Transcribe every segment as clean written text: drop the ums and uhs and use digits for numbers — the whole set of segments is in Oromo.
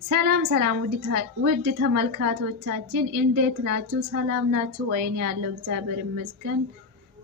ሰላም ሰላም ውድ ተመልካቾቻችን እንዴት ናችሁ? ሰላም ናችሁ? ወይኔ ያለው እግዚአብሔር ይመስገን።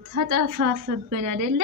ተጠፋፍብን አይደለ?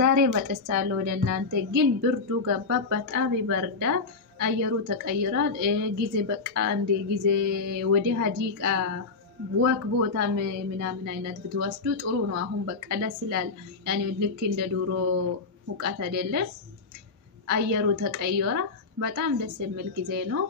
ዛሬ መጥቻለሁ ወደ እናንተ። ግን ብርዱ ገባ፣ በጣም ይበርዳል፣ አየሩ ተቀይሯል። ጊዜ በቃ እንደ ጊዜ ወደ ሀዲቃ ወክ ቦታ ምናምን አይነት ብትወስዱ ጥሩ ነው። አሁን በቃ ደስ ይላል። ያኔ ልክ እንደ ድሮ ሙቀት አይደለም። አየሩ ተቀይሯል። በጣም ደስ የሚል ጊዜ ነው።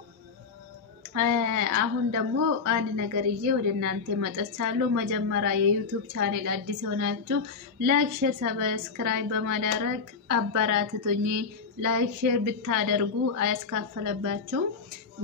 አሁን ደግሞ አንድ ነገር ይዤ ወደ እናንተ መጥቻለሁ። መጀመሪያ የዩቲዩብ ቻናል አዲስ ሆናችሁ ላይክ፣ ሼር፣ ሰብስክራይብ በማድረግ አበራቱኝ። ላይክ ሼር ብታደርጉ አያስከፍለባችሁም፣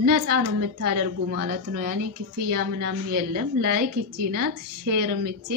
ነፃ ነው የምታደርጉ ማለት ነው። ያኔ ክፍያ ምናምን የለም። ላይክ እቺ ናት፣ ሼር ምቼ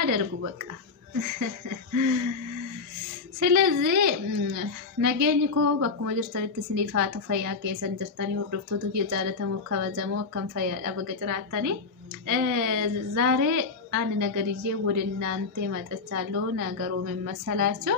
አደርጉ በቃ። ስለዚህ ነገኝ እኮ በኩማ ጅርተንት ስኒፋቱ ፈያ ከሰን ጅርተኒ ወርዶፍቶቱ የጃለተሙ ከበዘሙ ከም ፈያ አበገጭራተኒ ዛሬ አንድ ነገር ይዤ ወደ እናንተ መጥቻለሁ። ነገሩ ምን መሰላችሁ?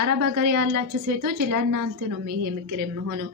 አረብ ሀገር ያላችሁ ሴቶች ለእናንተ ነው ይሄ ምክር የሚሆነው።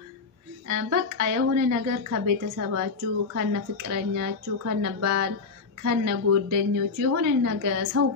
በቃ የሆነ ነገር ከቤተሰባችሁ ከነ ፍቅረኛችሁ ከነ ባል ከነ ጎደኞች የሆነ ነገር ሰው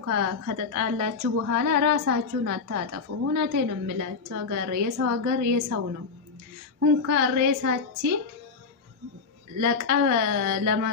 ከተጣላችሁ በኋላ ራሳችሁን አታጠፉ። እውነቴን ነው የምላችሁ። ሀገር የሰው ሀገር የሰው ነው። ሁንካ ሬሳችን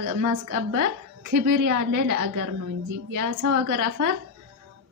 ለማስቀበር ክብር ያለ ለአገር ነው እንጂ ያ ሰው ሀገር አፈር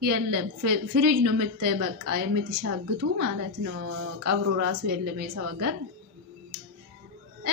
የለም። ፍሪጅ ነው በቃ የምትሻግቱ ማለት ነው። ቀብሩ ራሱ የለም የሰው ሀገር።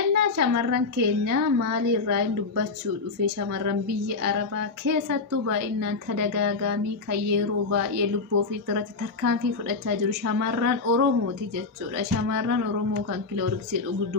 እና ሸመረን ኬኛ ማሊ ራይን ዱባችሁ ዱፌ ሸመረን ብዬ አረባ ከሰቱ ባኢናን ተደጋጋሚ ከየሮ የልቦ ፍጥረት ተርካንፊ ፍደቻ ጅሩ ሸመረን ኦሮሞቲ ጀቹዳ ሸመረን ኦሮሞ ካን ኪሎ ርክሲ ዱጉዱ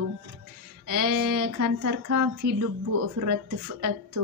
ካን ተርካንፊ ልቦ ፍረት ፍደቱ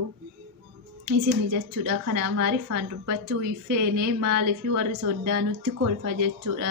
ኢሲኒ ጀቹዳ ካና አማሪፋን ዱባችሁ ይፌኔ ማሊፊ ወሪ ሶዳኑቲ ኮልፋ ጀቹዳ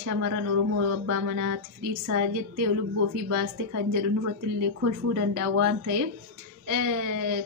ሸመረን ኦሮሞ አባመናት ፍዲርሳ ጀቴ ልቦ ፊ ባስቴ ካን ጀዱ ኑረትል ኮልፉ ደንዳዋን ታይ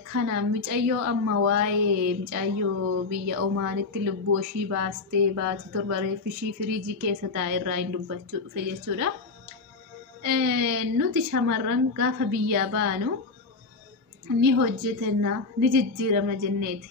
ካና ምጫዮ አማዋይ ምጫዮ ቢያ ኦማንት ልቦ ሺ ባስቴ ባቲ ቶርባሬ ፍሺ ፍሪጂ ከሰታ ይራይ እንዱባችሁ ፈየቹዳ ኑቲ ሸመረን ጋፈ ቢያ ባኑ ኒ ሆጀተና ንጅጅረ መጀኔት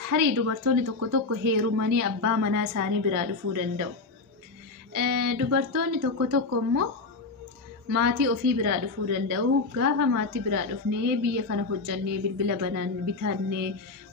ታሪ ዱበርቶኒ ቶኮ ቶኮ ሄሩ ማኒ አባመና ሳኒ ቢራድፉ ደንዳው dubartoonni tokko tokko immoo maatii ofii biraa dhufuu danda'u. Gaafa maatii biraa dhufnee biyya kana hojjannee bilbila banaan bitannee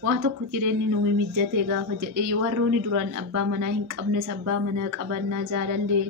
waa tokko jireenyi nu mijjatee gaafa jedhee warroonni duraan abbaa manaa hin qabnes abbaa manaa qabannaa jaalallee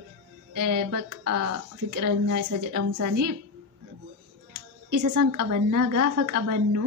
baqa fiqiranyaa isa jedhamu sanii isa san qabannaa gaafa qabannu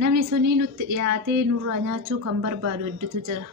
namni sunii nutti dhiyaatee nurraa nyaachuu kan barbaadu hedduutu jira.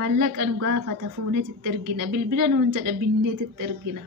ملكن غافة تفونة الترجنا بالبلا نونجا بنية الترجنا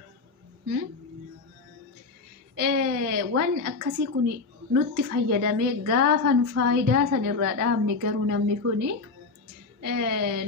وان أكسي كوني نطف هيا دامي غافة نفايدة سنرادام نكرونا منكوني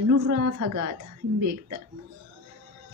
نورا فقاتا بيكتا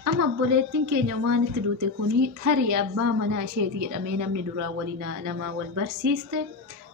أما بوليتين كي نمان تدوتي كوني تاري أبا منا شيتي أمينا من دورا ولينا نما والبرسيست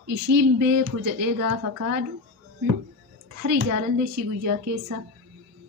إشيم بيكو جدي غافة كادو تاري جالالي شي بجا كيسا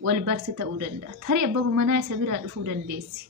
والبرس تأودندا تري أبغى مناي سبيرا دفودن ديسي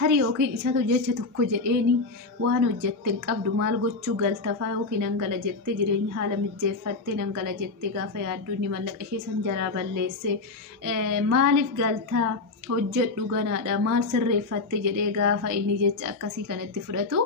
تري أوكي إساتو جت تكوجر إني وانو جت قبض مال قطشو قال تفاو كي ننقل جت جرين حالة متجفت ننقل جت قافة يادوني مالك أشي سنجرا بالليس مالف قالتا وجت دوغانا دا مال سرفت جري قافة إني جت أكاسي كانت تفرتو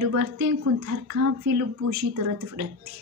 دوبارتين كنت هركام في لبوشي ترتفرتي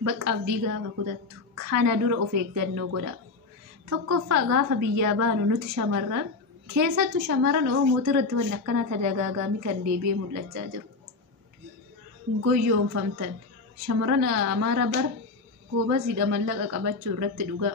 بقى أبدي قافة كدتو كان دور أوفيك جنو قدا تقفى غافة بيابان ونوت شمران كيسة شمران أو موترد ونكنا تداغا ميكان ديبي ملتاجر قويوم فمتن شمران أمارا بر قوبا زيدا ملق أقباتشو رت دوغا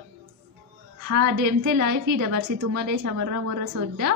هادمتي لايفي دبرسيتو مالي شمران ورا سودا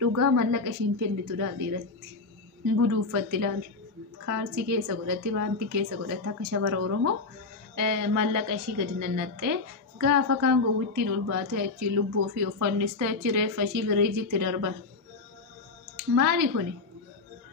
دوغا ملق أشيمكين بتودا ديرت نبودو فتلال كارسي كيسة قدتي بانتي كيسة قدتا كشبر أورمو مالك أشي قد ننتة غافة كان قوتين والباتة أشي لبو في وفنستا أشي ريف أشي بريجي تدربا مالي كوني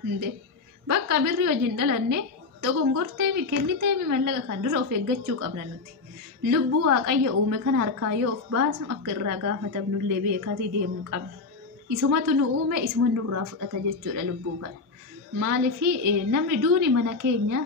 ندي بقى بري وجن دلني تقوم قرتي بكني تيمي مالك كان درو في قتشوك أبنا نوتي lubbuu waaqayyo uume kan harkaa yoo of baasnu akka irraa gaafatamnullee beekati deemuu qabna. Isumatu nu uume isuma nurraa fudhata jechuudha lubbuu kana. Maaliifi namni duuni mana keenya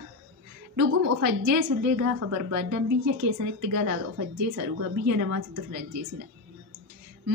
dhuguma of ajjeesullee gaafa barbaadan biyya keessanitti galaa of ajjeesa dhugaa biyya namaatti of ajjeesina.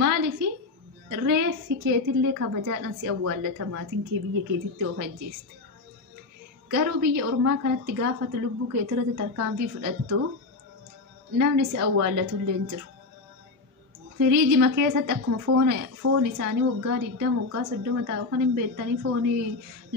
Maaliifi reeffi keetillee kabajaadhaan si awwaallata maatiin kee biyya keetitti of ajjeeste. Garuu biyya ormaa kanatti gaafatu lubbuu keetirratti tarkaanfii fudhattu namni si awwaallatullee hin jiru. Firiijima keessatti akkuma foon isaanii waggaa 20 waggaa 30 taa'u kan hin beektanii foon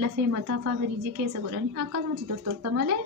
lafee mataa faa firiijii keessa godhanii akkasumatti tortorta malee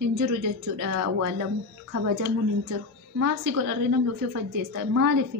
hin jiru jechuudha. Awwaallamuun kabajamuun hin jiru. Maasi godharree namni ofii of ajjeesta. Maaliif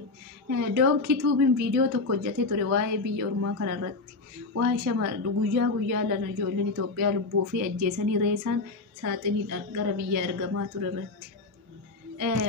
Donkii Tuubiin viidiyoo tokko hojjetee ture waa'ee biyya ormaa kanarratti. Waa'ee shamarran guyyaa lana ijoolleen Itoophiyaa lubbuu ofii ajjeesanii reessaan saaxiniidhaan gara biyya ergamaa ture irratti.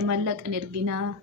Mallaqan erginaa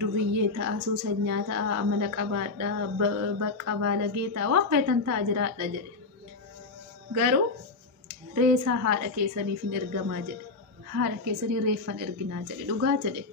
duriyyee ta'a suusanyaa ta'a amala qabaadhaa bakka baalagee ta'a waan feetan ta'a jiraadha jedhe. Garuu reessaa haadha keessaniif hin ergamaa jedhe. Haadha keessanii reeffan erginaa jedhe dhugaa jedhe.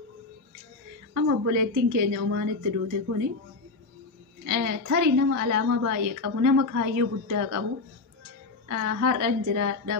Amma obboleettiin keenya umaanitti duute kuni tarii nama alaamaa baay'ee qabu nama kaayyoo guddaa qabu. Har'an jiraadha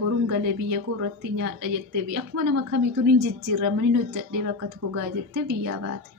boruun galee biyya koo irratti nyaadha jettee biyya akkuma nama kamiituu hin jijjiiramanii hojjedhee bakka tokko gaa jettee biyyaa baate.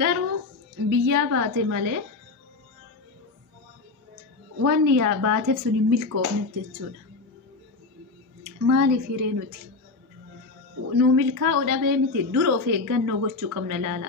Garuu biyyaa baate malee wanni baateef sun hin milkoofneef jechuudha. Maaliif hiree nuti nu milkaa'uu dhabee miti dura of eeggannoo gochuu qabna laala.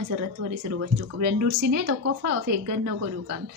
Asirratti waliin si hubachuu qabna. Dursinee tokkoffaa of eeggannoo godhuu qabna.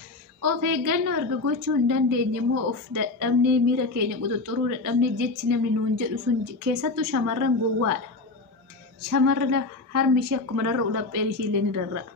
Of eeggannoo erga gochuu hin dandeenye immoo of dadhabnee miira keenya quxuxuruu dadhabnee jechi namni nuun jedhu sun keessattuu shamarran gowwaadha. Shamarri harmi ishee akkuma darra ulapheen ishee illee ni darra'a.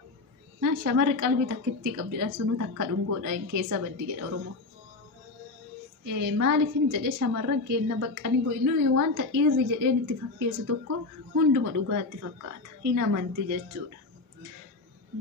Shamarri qalbii takkitti qabdidhaan sunu takka dhungoodhaan keessa baddi jedha Oromoo. Maaliif hin jedhee shamarran keenya baqqanii nuyi wanta dhiirri jedheen itti fakkeessu tokko hunduma dhugaatti fakkaata. Hin amanti jechuudha.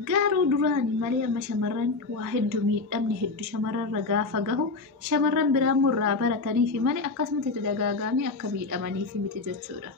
Garuu duraan malee amma shamarran waa hedduu miidhamni hedduu shamarran gaafa gahu shamarran biraa murraa baratanii fi malee akkasumatti itti dagaagamee akka miidhamanii fi miti jechuudha.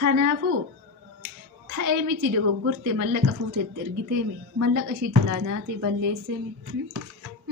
Kanaafuu ta'ee miti dogoggortee mallaqa fuutetti ergitee mallaqa ishee tilaa nyaatee balleessee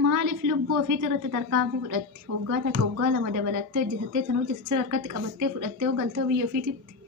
maaliif lubbuu ofii irratti tarkaanfii fudhatte waggaa takka waggaa lama dabalattee hojjetattee tan hojjetattee harkatti qabattee fudhattee galtee biyya ofiititti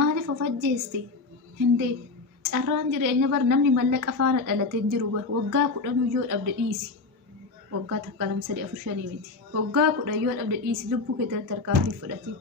maaliif of ajjeeste hindee carraan jireenya bar namni mallaqa faana dhalatee jiru bar waggaa 10 yoo dhabde dhiisi waggaa takka 2 3 4 5 miti waggaa 10 yoo dhabde dhiisi lubbuu kee irratti tarkaanfii fudhate.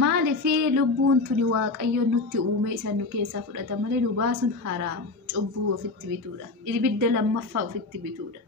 Maaliif lubbuun tuni waaqayyoon nutti uume isa nu keessaa fudhata malee nu baasuun haraam cubbuu ofitti bituudha. Ibidda lammaffaa ofitti bituudha.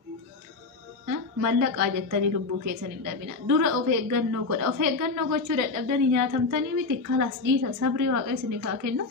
Mallaqaa jettanii lubbuu keessan hin dhabina. Dura of eeggannoo godha. Of eeggannoo gochuu dadhabdanii nyaatamtanii miti kalaas dhiisa sabrii waaqayyo isiniif haa kennu.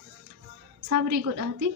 Sabrii godhaati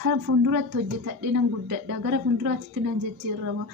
kan fuulduratti hojjetadhe nan guddadha. Gara fuulduraatti nan jijjiirama.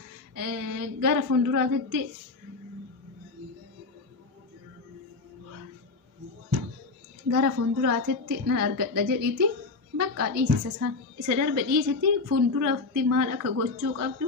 Gara fuulduraatti gara fuulduraatti nan argadha jedhiiti bakka dhiisisa isa darbe dhiisiti fuulduraatti maal akka gochuu qabdu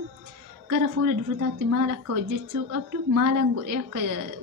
gara fuula duraatti maal akka hojjechuu qabdu maalan godhee akka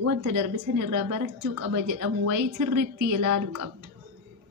wanta darbe san irraa barachuu qaba jedhamu wayii sirriitti ilaaluu qabda.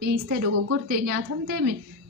Dhiistee dogoggortee nyaatamtee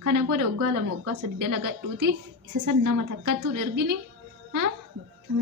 kana godha waggaa 2 waggaa 3 dalagadhuuti isa san nama takkattuun ergini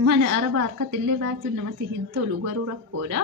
mana arabaa harkatti illee baachuun namatti hin tolu garuu rakkoodha.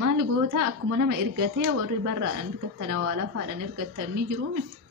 Maal goota akkuma nama ergatee warri barraan ergatan awwaala faadhaan ergatanii jiru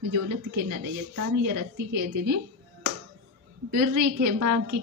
ijoolletti kennadha jettaanii jaratti keetini birrii kee baankii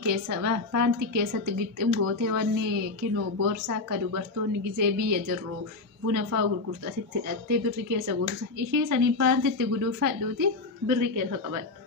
keessatti gixxim gootee wanni kinoo boorsaa akka dubartoonni gizee biyya jirru buna fa'aa gurgurtu asitti hidhattee birrii keessa gosa ishee sanii baantitti guduufadhuuti birrii keessa qabadha.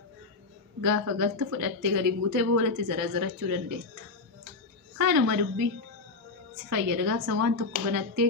Gaafa galtu fudhattee gadi buutee boolatti zarazarachuu dandeetta. Kanuma dubbii. Si fayyada gaafsa waan tokko banattee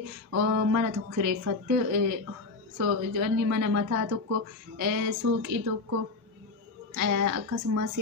mana tokko kireeffattee wanni mana mataa tokko suuqii tokko akkasumas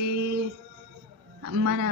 mana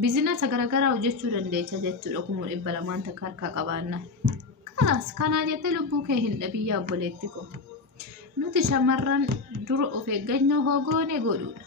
biizinasa garaagaraa hojjechuu dandeessa jechuudha. Kuma 200 takka harkaa qabaanna. Kanaa jettee lubbuu kee hin dhabiyyaa obboleetti ko. Nuti shamarran dura of eeggannoo hogoone godhuudha.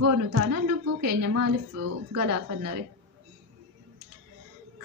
Goonu taanaan lubbuu keenya maaliif galaafanna?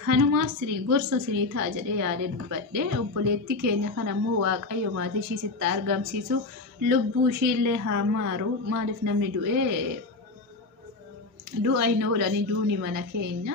kanuma siri gorsa siri ta'a jedhee yaadee dubbadhe obboleetti keenya kan ammoo waaqayyo maatii ishii sitti argamsiisu lubbuu ishiillee haa maaru maaliif namni du'a hin oolani duuni mana keenya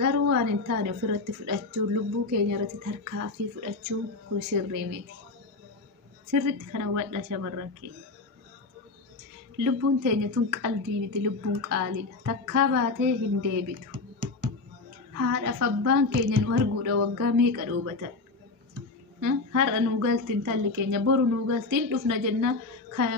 garuu waan hin taane ofirratti fudhachuu lubbuu keenya irratti tarkaanfii fudhachuu kun sirrii miti sirritti kana wadha shamarran keenya lubbuun teenya tun qalbii miti lubbuun qaaliidha takkaa baatee hin deebitu haadha abbaan keenya nu arguudha waggaa meeqa dhoobatan har'a nu galtiin talli keenya boru nu galtiin dhufna jenna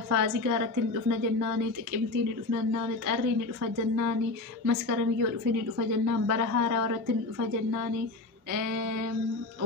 faazii gaaratti ni dhufna jennaani xiqimtii ni dhufna jennaani xarrii ni dhufa jennaani maskaramiyyoo dhufe ni dhufa jennaan bara haaraa warratti ni dhufa jennaani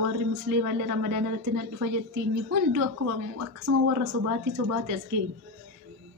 warri musliimallee ramadaan irratti ni dhufa jettiinyi hundu akkasuma warra sobaatti as geenye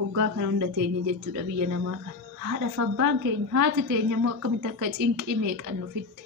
waggaa kana hunda teenya jechuudha biyya namaa kana haadha abbaan keenya haati teenya immoo akkamitti akka cinqii meeqan nu fidde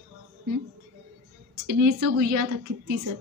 ciniisuu guyyaa takkittiisan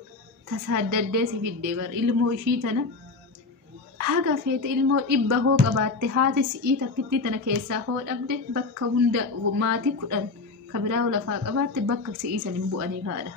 tasaaddaddee si fiddee bar ilmoo ishii tana haga feete ilmoo dhibba hoo qabaatte haati si'ii takkittii tana keessaa hoo dhabde bakka hunda maatii 10 kabiraa lafaa qabaatte bakka si'ii san hin bu'anii haadha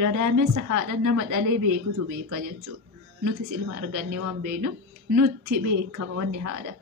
gadaamessa haadha nama dhalee beekutu beeka jechuudha nutis ilma arganne waan beeknu nutti beekama wanni haadha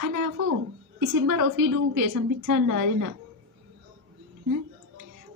kanaafuu isin bara ofii du'uu keessan bichaan laalina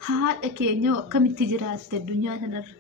haadha keenya akkamitti jiraatte addunyaa kanarra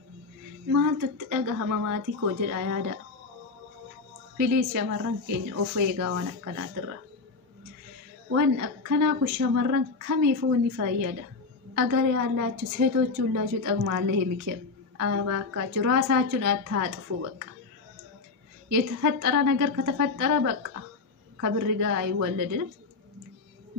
maaltu itti dhagahama maatii koo jedha yaada filiis shamarran keenya of eegaa waan akkanaatirra waan akkanaa kun shamarran kamiifuu ni fayyada agar yaalaችሁ ሴቶች ሁላችሁ ጠቅማለ የሚከር አባካችሁ ራሳችሁን አታጥፉ በቃ የተፈጠረ ነገር ከተፈጠረ በቃ ከብር ጋር አይወለድም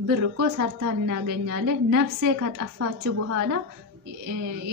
ብር እኮ ሰርታን እናገኛለን ነፍሴ ከጠፋችሁ በኋላ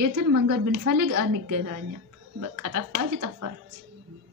የትን መንገድ ብንፈልግ አንገናኛም በቃ ጠፋች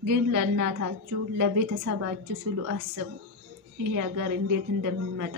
ግን ለእናታችሁ ለቤተሰባችሁ ስሉ አስቡ ይሄ ሀገር እንዴት እንደምንመጣ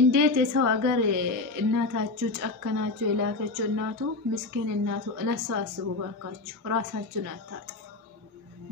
እንዴት የሰው ሀገር እናታችሁ ጨከናችሁ የላከችው እናቱ ምስኪን እናቱ ለሷ አስቡ ባካችሁ ራሳችሁን አታጥፉ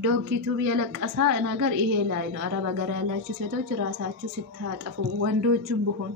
ዶክቱ የለቀሳ ነገር ይሄ ላይ ነው አረብ ሀገር ያላችሁ ሴቶች ራሳችሁ ስታጠፉ ወንዶችም ቢሆን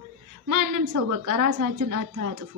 ማንንም ሰው በቃ ራሳችሁን አታጥፉ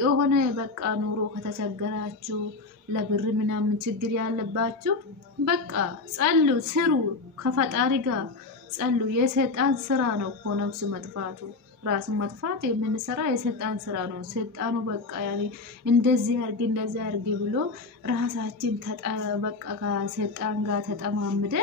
የሆነ በቃ ኑሮ ከተቸገራችሁ ለብር ምናምን ችግር ያለባችሁ በቃ ጸሉ ስሩ ከፈጣሪ ጋር ጸሉ የሰይጣን ስራ ነው እኮ ነፍስ መጥፋቱ ራስ መጥፋት የምንሰራ የሰይጣን ስራ ነው ሰይጣኑ በቃ ያኔ እንደዚህ አርጊ ብሎ ራሳችን በቃ ከሰይጣን ጋር ተጠማምደ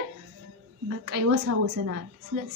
በቃ ይወሳወሰናል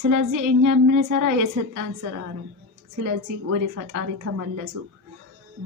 ስለዚህ እኛ የምንሰራ የሰይጣን ስራ ነው ስለዚህ ወደ ፈጣሪ ተመለሱ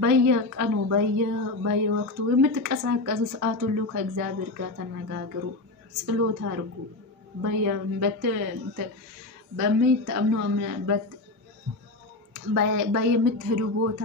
በየቀኑ በየወቅቱ የምትቀሳቀሱ ሰዓት ሁሉ ከእግዚአብሔር ጋር ተነጋገሩ ጸሎት አድርጉ በየምትሄዱ ቦታ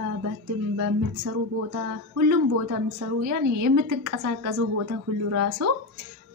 በምትሰሩ ቦታ ሁሉም ቦታ የምትሰሩ ያኔ የምትቀሳቀሱ ቦታ ሁሉ ራሱ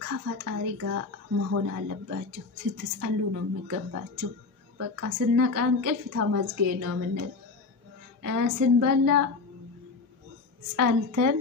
ከፈጣሪ ጋር መሆን አለባችሁ ስትጸሉ ነው የሚገባችሁ በቃ ስነቃ እንቅልፍ ተመስገን ነው ምንል ስንበላ ጸልተን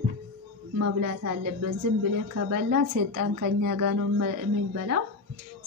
መብላት አለብን ዝም ብለን ከበላ ሰይጣን ከኛ ጋር ነው የሚበላው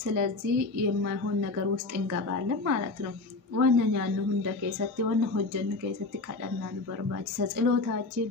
ስለዚህ የማይሆን ነገር ውስጥ እንገባለን ማለት ነው ዋናኛ ነው እንደከሰት ወነ ሆጀን ከሰት ካዳናን በርባጭ ጸሎታችን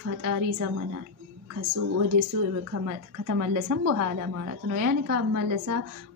ፈጣሪ ዘመናል ከሱ ወደሱ ከተመለሰን በኋላ ማለት ነው ያን ካመለሳ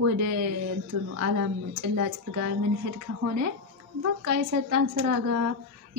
ወደ እንትኑ ዓለም ጭላጭል ጋር ምን ሄድ ከሆነ በቃ የሰይጣን ስራ ጋር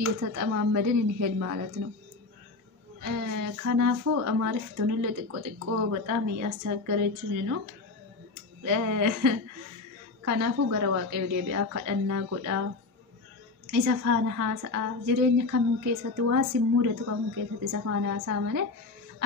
እየተጠማመድን እንሄድ ማለት ነው ከናፎ አማርፍቱን ለጥቆጥቆ በጣም ያስቸገረችኝ ነው ከናፎ ገረዋቀዩ ደቢያ ከደና ጎዳ ኢሰፋና ሀሳ ጅሬኛ ከምን ከሰት ዋስ ሙደቱ ከምን ከሰት ኢሰፋና ሀሳ ማለት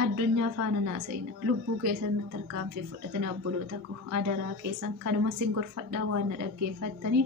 አዱኛ ፋናና ሰይና ልቡ ከሰን ተርካም ፍፍደተና አብሎታኮ አደራ ከሰን ከነማ ሲንጎርፈዳ ዋና ደገፈተኒ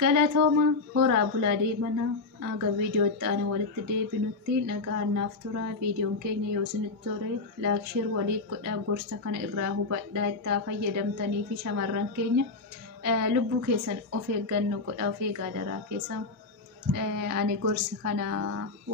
ገለቶማ ሆራ ቡላዴ በና አገ ቪዲዮ ጣነ ወለት ዴቢኑቲ ነጋ ናፍቱራ ቪዲዮን ከኛ የወስንቶሬ ላክሽር ወሊት ቆዳ ጎርሳ ከነ ኢራሁ ባዳ ታፈየደምተኒ ፊ ሸመረን ከኛ ልቡ ከሰን ኦፌገን ቆዳ ኦፌጋ ደራ ከሰን አኔ ጎርስ ከና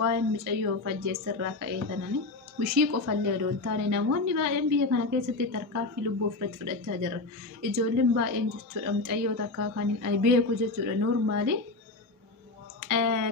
ዋን ምጨዮ ፈጀስራ ከኤተነኒ وشي قفله دون تاني نموني باين بيه كان كيستي تركافي لبو فرد فرد جرا اجولم باين جچو ام طيو تكا كان اي بيه كو جچو نورمالي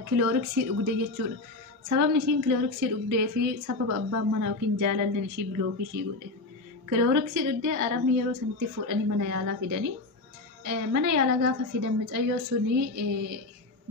kilooriksii dhugdee jechuudha. Sababni ishiin kilooriksii dhugdee fi sababa abbaan manaa yookiin jaalalleen ishii bilookii ishii godhe. Kilooriksii dhugdee arabni yeroo sanitti fuudhanii mana yaalaa fidanii. Mana yaalaa gaafa fidan mucayyoo suni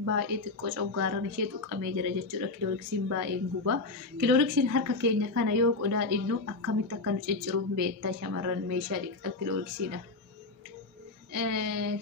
baay'ee xiqqoo coggaaraan ishee tuqamee jira jechuudha. Kilooriksiin baay'een gubaa. Kilooriksiin harka keenya kana yoo qodaa dhinnu akkamitti akka nu cicciruuf beektaa shamarran meeshaa dhiqatan kilooriksiidha.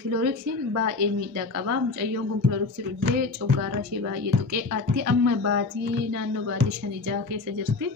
Kilooriksiin baay'ee miidhaa qaba. Mucayyoon kun kilooriksii dhugdee coggaarraa ishee baay'ee tuqee atti amma baatii naannoo baatii 5-6 keessa jirti.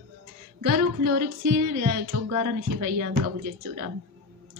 Garuu kilooriksiin coggaaraan ishee fayyaa hin qabu jechuudha.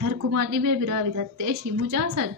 Harkumaan dhibee biraa bitattee ishii mucaasan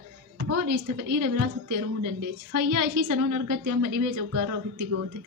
hoodhiiste fedhiira biraatti heerumuu dandeechi. Fayyaa ishii sanoon argatte amma dhibee coggaarraa ofitti goote.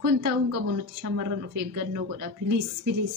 Kun ta'uu qabu nuti shamarran of eeggannoo godha. ፕሊዝ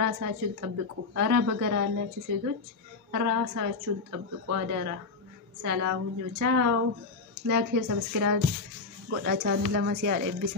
ራሳችሁን ጠብቁ። ኧረ በገራ ያላችሁ ሴቶች ራሳችሁን ጠብቁ አደራ። ሰላም ሁኑ። ቻው። ላይክ ሰብስክራይብ ጎዳቻን ለማሲያ ለብሳ